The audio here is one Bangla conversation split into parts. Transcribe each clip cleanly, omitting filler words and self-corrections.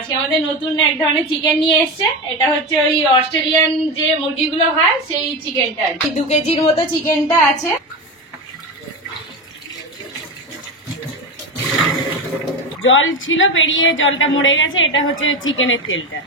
আজকে আমাদের নতুন এক ধরনের চিকেন নিয়ে এসছে। এটা হচ্ছে ওই অস্ট্রেলিয়ান যে মুরগিগুলো হয় সেই চিকেনটা। 2 কেজির মতো চিকেনটা আছে। জল ছিল বেরিয়ে জলটা মরে গেছে। এটা হচ্ছে চিকেনের তেলটা।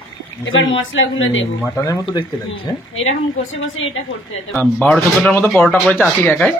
এবার মশলাগুলো দেব। মাটনের মতো দেখতে লাগছে। এরকম কষে কষে এটা করতে হবে। 12-14টার মতো পরোটা করেছে আশিক একাই,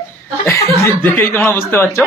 দেখেই তোমরা বুঝতে পারছো।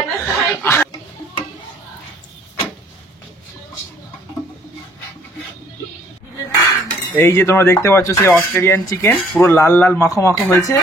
এই যে তোমরা দেখতে পাচ্ছ সেই অস্ট্রেলিয়ান চিকেন পুরো লাল লাল মাখো মাখো হয়েছে,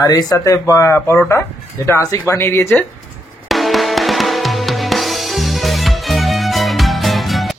আর এর সাথে পরোটা যেটা আশিক বানিয়ে দিয়েছে।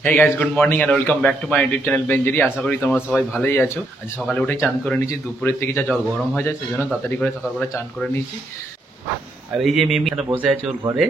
Hey guys, good morning and welcome back to my YouTube channel বেঞ্জেরি। আশা করি তোমরা সবাই ভালোই আছো। আজ সকালে উঠেই চান করে নিয়েছি, দুপুরের থেকে যা জল গরম হয়ে যায় সেজন্য তাড়াতাড়ি করে সকালবেলা চান করে নিয়েছি। আর এই যে মিমি এখানে বসে আছে ওর ঘরে।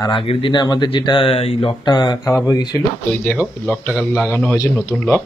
আর আগের দিনে আমাদের যেটা এই লকটা খারাপ হয়ে গেছিল, তো এই দেখো লকটা লাগানো হয়েছে, নতুন লক।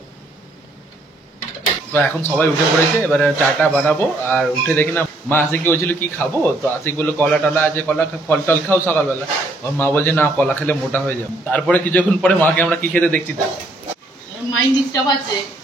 তো এখন সবাই উঠে পড়েছে, এবারে চাটা বানাবো। আর উঠে দেখি না মা আশিককে বলছিল কি খাবো, তো আশিক বললো কলা টলা আছে, কলা ফল টল খাও সকালবেলা। আর মা বলছে না কলা খেলে মোটা হয়ে যাবে। তারপরে কিছুক্ষণ পরে মাকে আমরা কি খেতে দেখছি তা।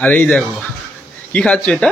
আর এই দেখো কি খাচ্ছ, এটা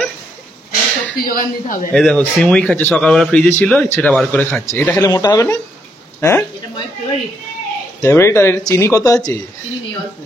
শক্তি যোগান দিতে হবে। এই দেখো সিমুই খাচ্ছে, সকালবেলা ফ্রিজে ছিল সেটা বার করে খাচ্ছে। এটা খেলে মোটা হবে না? হ্যাঁ এটা মাই ফেভারিট। ফেভারিট। আর এটা চিনি কত আছে? চিনি নেই, অল্প।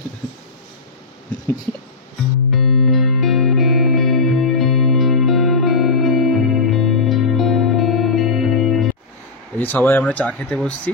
এই যে সবাই আমরা চা খেতে বসছি,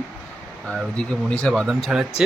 আর ওদিকে মনীষা বাদাম ছাড়াচ্ছে,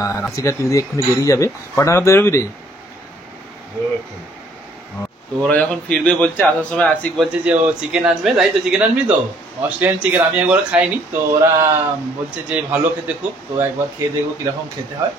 আর আশিকা তুই এক্ষুনি বেরিয়ে যাবে। কটা নাগাদ বেরোবি রে? তো ওরা যখন ফিরবে বলছে, আসার সময় আশিক বলছে যে ও চিকেন আনবে, তাই তো? চিকেন আনবি তো? Australian chicken. আমি একবার খাইনি, তো ওরা বলছে যে ভালো খেতে খুব, তো একবার খেয়ে দেখবো কিরকম খেতে হয়।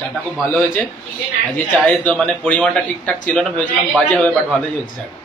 চাটা খুব ভালো হয়েছে। আজকে চায়ের মানে পরিমাণটা ঠিকঠাক ছিল না, ভেবেছিলাম বাজে হবে, বাট ভালোই হয়েছে চাটা।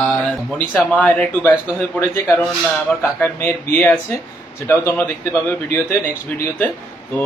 আর মনীষা মা এরা একটু ব্যস্ত হয়ে পড়েছে, কারণ আমার কাকার মেয়ের বিয়ে আছে, সেটাও তোমরা দেখতে পাবে ভিডিওতে, নেক্সট ভিডিওতে। তো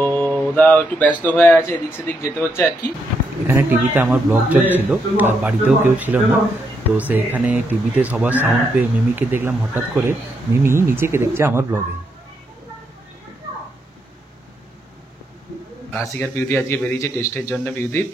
ওরা একটু ব্যস্ত হয়ে আছে, এদিক সেদিক যেতে হচ্ছে আর কি। এখানে টিভিতে আমার ব্লগ চলছিল, আর বাড়িতেও কেউ ছিল না, তো সেখানে টিভিতে সবার সাউন্ড পেয়ে মিমিকে দেখলাম হঠাৎ করে। মিমি নিচেকে দেখছে আমার ব্লগে। আশিকার পিউদি আজকে বেরিয়েছে টেস্টের জন্য, পিউদির।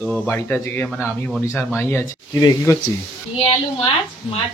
তো বাড়িতে আজকে মানে আমি মনীষার মাই আছে। কি রে কি করছিস? ঝিঙে আলু মাছ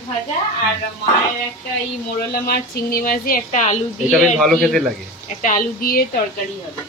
ভাজা, আর মায়ের একটা এই মোরলা মাছ, চিংড়ি মাছ দিয়ে একটা আলু দিয়ে, এটা বেশ ভালো খেতে লাগে, একটা আলু দিয়ে তরকারি হবে।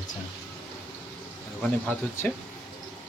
আচ্ছা, ওখানে ভাত হচ্ছে।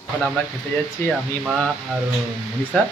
এখন আমরা খেতে যাচ্ছি, আমি মা আর মনীষা।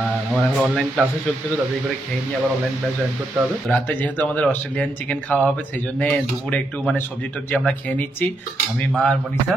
আর আমার এখন অনলাইন ক্লাসে চলছে, তো তাদের করে খেয়ে নিয়ে আবার অনলাইন ক্লাস জয়েন করতে হবে। রাতে যেহেতু আমাদের অস্ট্রেলিয়ান চিকেন খাওয়া হবে, সেই জন্য দুপুরে একটু মানে সবজি টবজি আমরা খেয়ে নিচ্ছি, আমি মা আর মনীষা।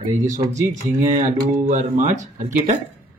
আর এই যে সবজি ঝিঙে আলু আর মাছ, আর কি এটা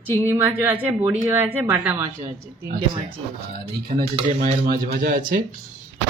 চিংড়ি মাছও আছে, বড়িও আছে, বাটা মাছও আছে, 3টে মাছই আছে। আর এইখানে আছে যে মায়ের মাছ ভাজা আছে।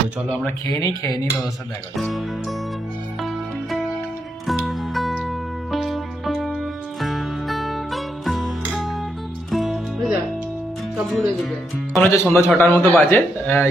তো চলো আমরা খেয়ে নিই তোমাদের সাথে দেখা হচ্ছে। এখন হচ্ছে সন্ধ্যা 6টার মতো বাজে।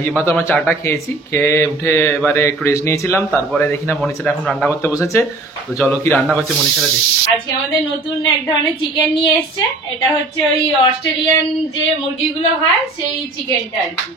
এই মাত্র আমরা চাটা খেয়েছি, খেয়ে উঠে এবারে একটু রেস্ট নিয়েছিলাম। তারপরে দেখি না মনীষাটা এখন রান্না করতে বসেছে। তো চলো কি রান্না করছে মনীষাটা দেখি। আজকে আমাদের নতুন এক ধরনের চিকেন নিয়ে এসছে। এটা হচ্ছে ওই অস্ট্রেলিয়ান যে মুরগিগুলো হয় সেই চিকেনটা আর কি।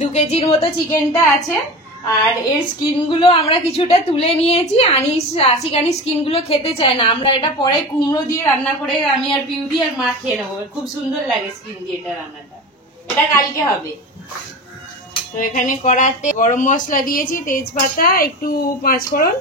2 কেজির মতো চিকেনটা আছে, আর এর স্কিন গুলো আমরা কিছুটা তুলে নিয়েছি। আশিক স্কিন গুলো খেতে চায় না, আমরা এটা পরে কুমড়ো দিয়ে রান্না করে আমি আর পিউদি আর মা খেয়ে নেবো। খুব সুন্দর লাগে স্কিন দিয়ে এটা রান্নাটা। এটা কালকে হবে। তো এখানে কড়াতে গরম মশলা দিয়েছি, তেজপাতা, একটু 5 ফোড়ন।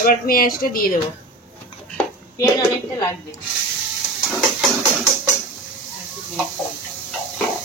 এবার পেঁয়াজটা দিয়ে দেবো। পেঁয়াজ অনেকটা লাগবে,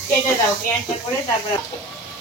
কেটে দাও পেঁয়াজটা করে। তারপর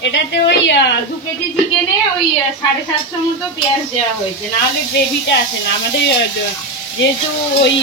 এটাতে ওই 2 কেজি চিকেনে ওই 750 মতো পেঁয়াজ দেওয়া হয়েছে, নাহলে গ্রেভিটা আসে না। আমাদের যেহেতু ওই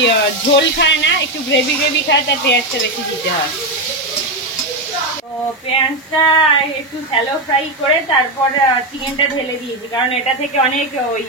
ঝোল খায় না, একটু গ্রেভি খায়, তার পেঁয়াজটা বেশি দিতে হয়। তো পেঁয়াজটা একটু শ্যালো ফ্রাই করে তারপর চিকেনটা ঢেলে দিয়েছি, কারণ এটা থেকে অনেক ওই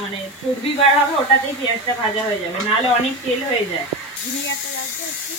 মানে চর্বি বার হবে, ওটাতেই পেঁয়াজটা ভাজা হয়ে যাবে, নাহলে অনেক তেল হয়ে যায়। ভিনিগারটা লাগবে একটু।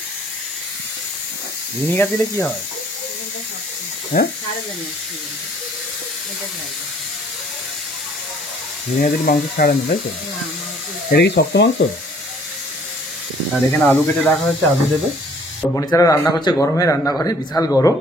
ভিনিগার দিলে কি হয়? হ্যাঁ, ভিনিগার দিলে মাংস ছাড়ে না, তাই তো? এটা কি শক্ত মাংস? আর এখানে আলু কেটে রাখা হচ্ছে, আলু দেবে। তো মনিষারা রান্না করছে গরমে, রান্নাঘরে বিশাল গরম,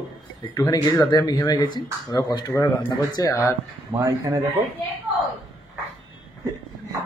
একটুখানি গেছি তাতে আমি ঘেমে গেছি। ওরা কষ্ট করে রান্না করছে। আর মা এখানে দেখো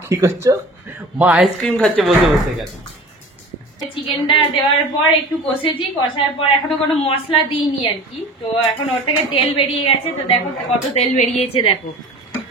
কি করছো, মা আইসক্রিম খাচ্ছে বসে বসে। গেছে চিকেনটা দেওয়ার পর একটু কষেছি, কষার পর এখনো কোনো মশলা দিইনি আর কি। তো এখন ওর থেকে তেল বেরিয়ে গেছে, তো দেখো কত তেল বেরিয়েছে, দেখো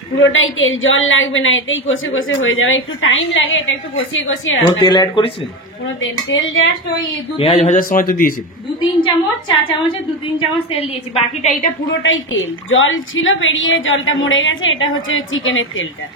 পুরোটাই তেল, জল লাগবে না, এতেই কষে কষে হয়ে যাবে। একটু টাইম লাগে, এটা একটু কষিয়ে কষিয়ে। তেল অ্যাড করেছিলেন? কোনো তেল জাস্ট ওই পেঁয়াজ ভাজার সময় তো দিয়েছিল 2-3 চামচ, চা চামচে 2-3 চামচ তেল দিয়েছি, বাকিটা এটা পুরোটাই তেল। জল ছিল বেরিয়ে, জলটা মরে গেছে, এটা হচ্ছে চিকেনের তেলটা।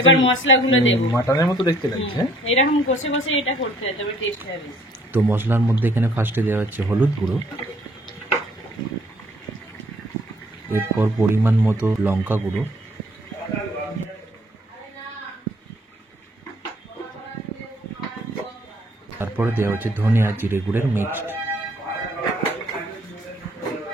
এবার মশলাগুলো দেবো, মাটনের মতো দেখতে লাগছে। এরকম কষে কষে এটা করতে হয়, তবে টেস্ট হবে। তো মশলার মধ্যে এখানে ফার্স্টে দেওয়া হচ্ছে হলুদ গুঁড়ো, এরপর পরিমাণ মতো লঙ্কা গুঁড়ো, তারপরে দেওয়া হচ্ছে ধনে আর জিরে গুঁড়ের মিক্সড।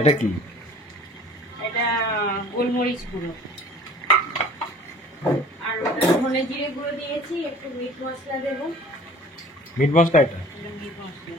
এটা কি? এটা গোলমরিচ গুঁড়ো, আর ওটা ধনে জিরে গুঁড়ো দিয়েছি, একটু মিট মশলা দেবো। মিট মশলা? এটা মিট মশলা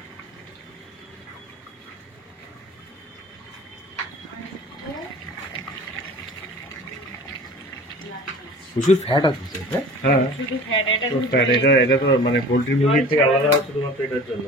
প্রচুর ফ্যাট আছে এটা। হ্যাঁ, শুধু ফ্যাট, এটা তো ফ্যাট, এটা তো মানে পোল্ট্রি মুরগির থেকে আলাদা শুধুমাত্র এটার জন্য,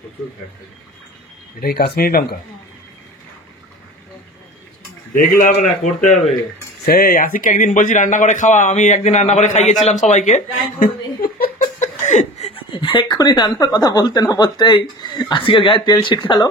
প্রচুর ফ্যাট থাকে। এটাই কাশ্মীরি লঙ্কা। দেখলে হবে না, করতে হবে। সেই আশিককে একদিন বলছি রান্না করে খাওয়া, আমি একদিন রান্না করে খাইয়েছিলাম সবাইকে। এক্ষুনি রান্নার কথা বলতে না বলতেই আশিকের গায়ে তেল ছিটকালো,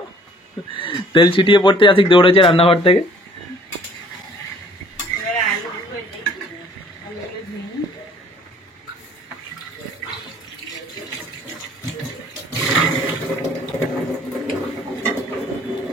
তেল ছিটিয়ে পড়তে আশিক দৌড়েছে রান্নাঘর থেকে।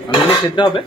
আলুগুলো সেদ্ধ হবে,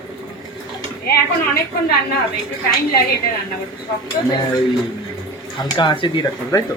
এখন অনেকক্ষণ রান্না হবে, একটু টাইম লাগে এটা রান্না করতে, শক্ত তো। হালকা আঁচে দিয়ে রাখতে হবে, তাই তো?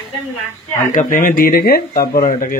একদম লাস্টে হালকা ফ্লেমে দিয়ে রেখে তারপর এটাকে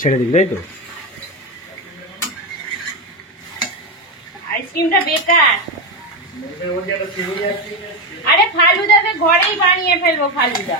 ছেড়ে দিবি, তাই তো? আইসক্রিমটা বেকার। আরে ফালুদাকে ঘরেই বানিয়ে ফেলবো, ফালুদা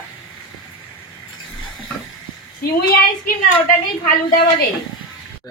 সিমুই আইসক্রিম না, ওটাকেই ফালুদা বলে।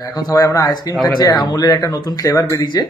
এখন সবাই আমরা আইসক্রিম খাচ্ছি, আমুলের একটা নতুন ফ্লেভার বেরিয়েছে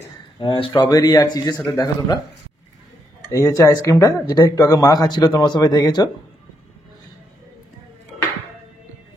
স্ট্রবেরি আর চিজের সাথে। দেখো তোমরা, এই হচ্ছে আইসক্রিমটা, যেটা একটু আগে মা খাচ্ছিল, তোমরা সবাই দেখেছো।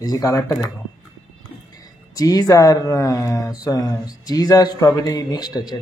এই যে কালারটা দেখো, চিজ আর স্ট্রবেরি মিক্সড আছে।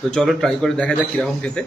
তো চলো ট্রাই করে দেখা যাক কিরকম খেতে।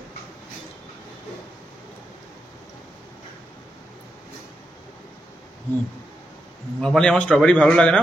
নর্মালি আমার স্ট্রবেরি ভালো লাগে না,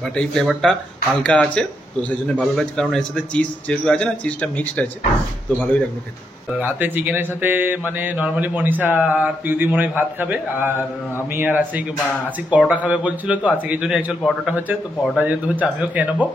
বাট এই ফ্লেভারটা হালকা আছে, তো সেই জন্য ভালো লাগছে, কারণ এর সাথে চিজ যেহেতু আছে না, চিজটা মিক্সড আছে, তো ভালোই লাগলো খেতে। রাতে চিকেনের সাথে মানে নর্মালি মনীষা আর পিউদি মনে হয় ভাত খাবে, আর আমি আর আশিক পরোটা খাবে বলছিল, তো আজকের জন্য অ্যাকচুয়াল পরোটাটা হচ্ছে, তো পরোটা যেহেতু হচ্ছে আমিও খেয়ে নেবো,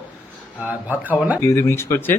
আর ভাত খাবো না। পিউদি মিক্স করছে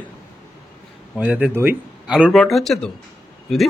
ময়দাতে দই, আলুর পরোটা হচ্ছে তো যদি।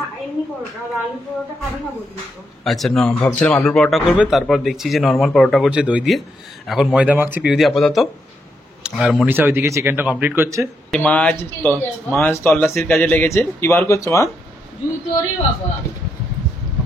আচ্ছা, ভাবছিলাম আলুর পরোটা করবে, তারপর দেখছি যে নর্মাল পরোটা করছে দই দিয়ে। এখন ময়দা মাখছে পিউদি আপাতত, আর মনীষা ওইদিকে চিকেনটা কমপ্লিট করছে। মাছ তল্লাশির কাজে লেগেছে। কি বার করছো মা? জুতো রে বাবা,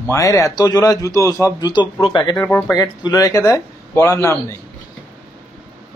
মায়ের এত জোড়া জুতো, সব জুতো পুরো প্যাকেটের পর প্যাকেট তুলে রেখে দেয়, পরার নাম নেই।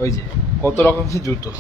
ওই যে কত রকমের জুতো।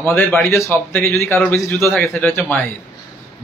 আমাদের বাড়িতে সব থেকে যদি কারোর বেশি জুতো থাকে সেটা হচ্ছে মায়ের,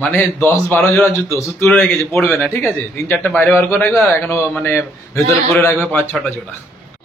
মানে 10-12 জোড়া জুতো শুধু তুলে রেখেছে, পড়বে না, ঠিক আছে, 3-4টা বাইরে বার করে রাখবে, আর এখনো মানে ভেতরে পরে রাখবে 5-6টা জোড়া।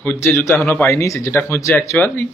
খুঁজছে জুতো, এখনো পাইনি, যেটা খুঁজছে অ্যাকচুয়ালি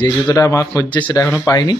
যে জুতোটা মা খুঁজছে সেটা এখনো পাইনি।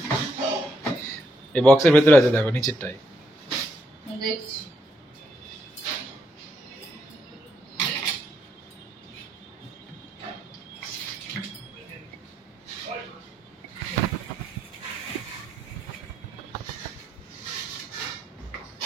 এই বক্সের ভেতরে আছে, দেখো নিচেরটাই।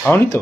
খাওনি তো?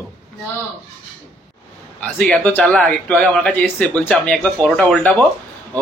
আশিক এত চালাক, একটু আগে আমার কাছে এসছে, বলছে আমি একবার পরোটা উল্টাবো,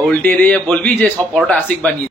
উল্টে দিয়ে বলবি যে সব পরোটা আশিক বানিয়ে।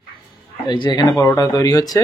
এই যে এখানে পরোটা তৈরি হচ্ছে,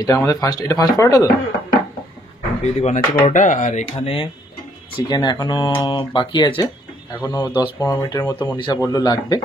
এটা আমাদের ফার্স্ট পরোটা তো দিদি বানাচ্ছে পরোটা। আর এখানে চিকেন এখনো বাকি আছে, এখনো 10-15 মিনিটের মতো মনীষা বললো লাগবে।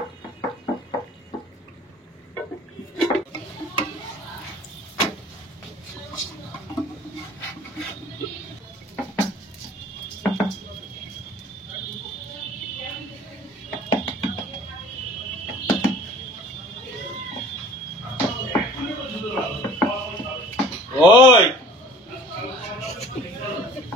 ওই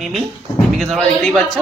মিমিকে তোমরা দেখতেই পাচ্ছ,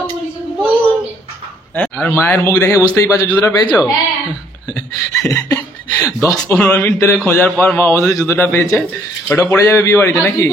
আর মায়ের মুখ দেখে বুঝতেই পারছো জুতোটা পেয়েছো। 10-15 মিনিট ধরে খোঁজার পর মা অবশ্যই জুতোটা পেয়েছে। ওটা পড়ে যাবে বিয়ে বাড়িতে নাকি?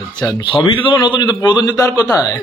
আচ্ছা, সবই তো তোমার নতুন জুতো, পুরাতন জুতো আর কোথায়?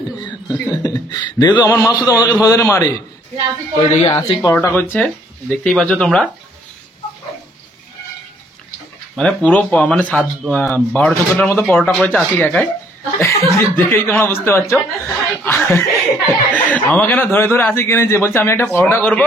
দেখো আমার মা শুধু আমাদেরকে ধরে ধরে মারে। ওই দেখি আশিক পরোটা করছে, দেখতেই পাচ্ছ তোমরা। মানে পুরো মানে 12-14টার মতো পরোটা করেছে আশিক একাই, দেখেই তোমরা বুঝতে পারছো। আমাকে না ধরে ধরে আশিক কিনেছে, বলছে আমি একটা পরোটা করবো,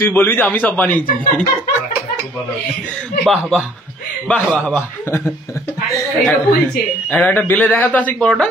তুই বলবি যে আমি সব বানিয়েছি। বাহ বাহ বাহ বাহ বাহ। একটা বেলে দেখা তো আশিক পরোটা।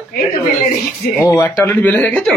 ও একটা অলরেডি বেলে রেখেছো?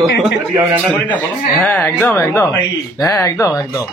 হ্যাঁ একদম একদম, হ্যাঁ একদম একদম,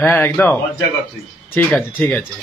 হ্যাঁ একদম ঠিক আছে ঠিক আছে।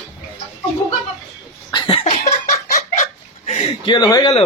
কি হলো, হয়ে গেল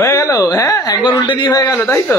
হয়ে গেল? হ্যাঁ একবার উল্টে দিয়ে হয়ে গেল, তাই তো?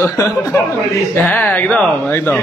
হ্যাঁ একদম একদম।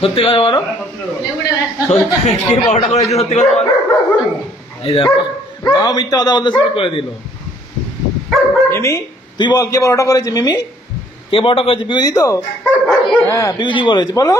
সত্যি কথা বলো, কি পরোটা করেছে সত্যি কথা বলো। এই দেখো মাও মিথ্যা কথা বলতে শুরু করে দিল। মিমি তুই বল, কে পরোটা করেছে? মিমি কে পরোটা করেছে? পিউদি তো? হ্যাঁ পিউদি করেছে, বলো।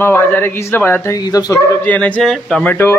মা বাজারে গিয়েছিল, বাজার থেকে কি সব সবজি টবজি এনেছে, টমেটো।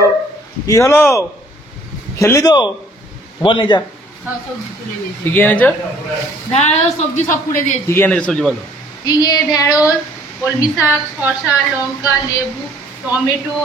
কি হলো, খেললি তো? বল নিয়ে যা, কি কি এনেছো? সবজি সব পুড়ে দিয়েছি। কি কি এনেছো সবজি বলো? ঝিঙে, ঢেঁড়স, কলমি শাক, শসা, লঙ্কা, লেবু, টমেটো,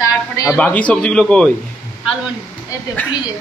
তারপরে আর বাকি সবজিগুলো কই? আলু, এতে ফ্রিজে।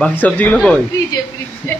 বাকি সবজিগুলো কই? ফ্রিজে ফ্রিজে।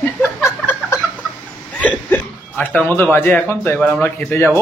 8টার মতো বাজে এখন, তো এবার আমরা খেতে যাব।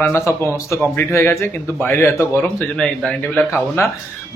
রান্না সব সমস্ত কমপ্লিট হয়ে গেছে, কিন্তু বাইরে এত গরম, সেই জন্য ডাইনিং টেবিল আর খাবো না।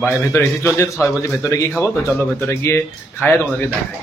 বাইরে ভেতরে এসি চলছে, তো সবাই বলছে ভেতরে গিয়ে খাবো, তো চলো ভেতরে গিয়ে খাই আর তোমাদেরকে দেখাই।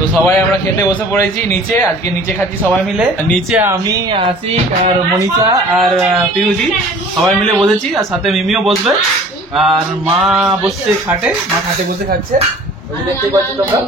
তো সবাই আমরা খেতে বসে পড়েছি নিচে, আজকে নিচে খাচ্ছি সবাই মিলে। নিচে আমি, আশিক আর মনীষা আর পিউদি সবাই মিলে বসেছি, আর সাথে মিমিও বসবে। আর মা বসছে খাটে, মা খাটে বসে খাচ্ছে, দেখতে পাচ্ছ তোমরা।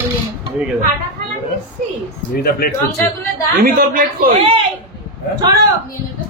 মিমি তোর প্লেট কই?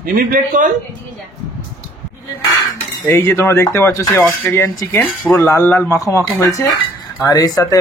মিমি প্লেট কই? এই যে তোমরা দেখতে পাচ্ছ সেই অস্ট্রেলিয়ান চিকেন, পুরো লাল লাল মাখো মাখো হয়েছে, আর এর সাথে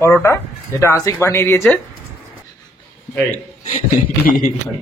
পরোটা যেটা আশিক বানিয়ে দিয়েছে।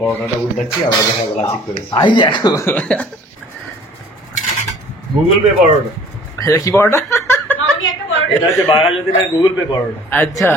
পরোটাটা উল্টাচ্ছি, আবার দেখা গেল আশিক করেছে। আই দেখো গুগল পে পরোটা। কি পরোটা? এটা হচ্ছে বাঘাযতীনের গুগল পে পরোটা। আচ্ছা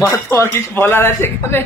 মা তোমার কিছু বলার আছে এখানে?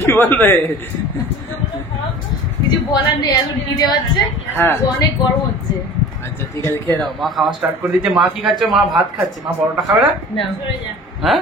কি বলবে? কিছু বলার নেই, এখন দিতে পারছে। হ্যাঁ অনেক গরম হচ্ছে। আচ্ছা ঠিক আছে, খেয়ে নাও। মা খাওয়া স্টার্ট করে দিচ্ছে। মা কি খাচ্ছে? মা ভাত খাচ্ছে। মা পরোটা খাবে না? হ্যাঁ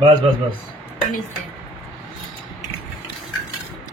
বাস বাস বাস।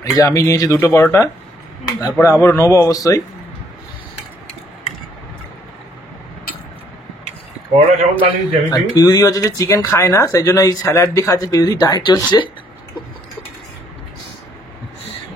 এই যে আমি নিয়েছি 2টো পরোটা, তারপরে আবার নেবো অবশ্যই। পরোটা কেমন বানিয়ে দিচ্ছি আমি? পিউদি হচ্ছে যে চিকেন খায় না, সেই জন্য এই স্যালাড দিয়ে খাচ্ছে। পিউদি ডায়েট চলছে,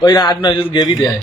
ওই না 8-9 শুধু গ্রেভি দেয়।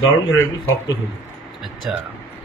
দারুণ ধরে একটু শক্ত শুধু। আচ্ছা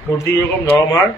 মুরগি এরকম নরম হয়,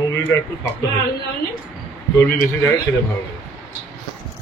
মুরগিটা একটু শক্ত শুধু, চর্বি বেশি থাকে, খেতে ভালো লাগে।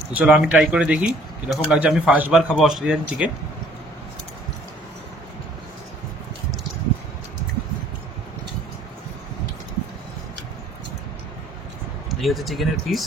তো চলো আমি ট্রাই করে দেখি কিরকম লাগছে। আমি ফার্স্ট বার খাবো অস্ট্রেলিয়ান চিকেন। এই হচ্ছে চিকেনের পিস।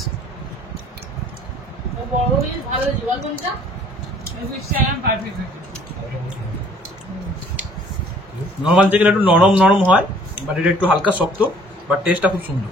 নর্মাল চিকেন একটু নরম নরম হয়, বাট এটা একটু হালকা শক্ত, বাট টেস্টটা খুব সুন্দর।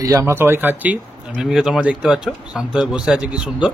এই যে আমরা সবাই খাচ্ছি, আর মিমিকে তোমরা দেখতে পাচ্ছ শান্ত হয়ে বসে আছে, কি সুন্দর।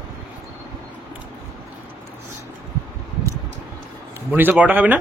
মনীষা পরোটা খাবি না?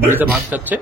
মনীষা ভাত খাচ্ছে।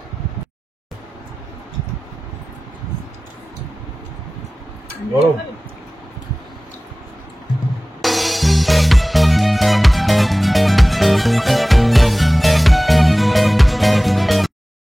গরম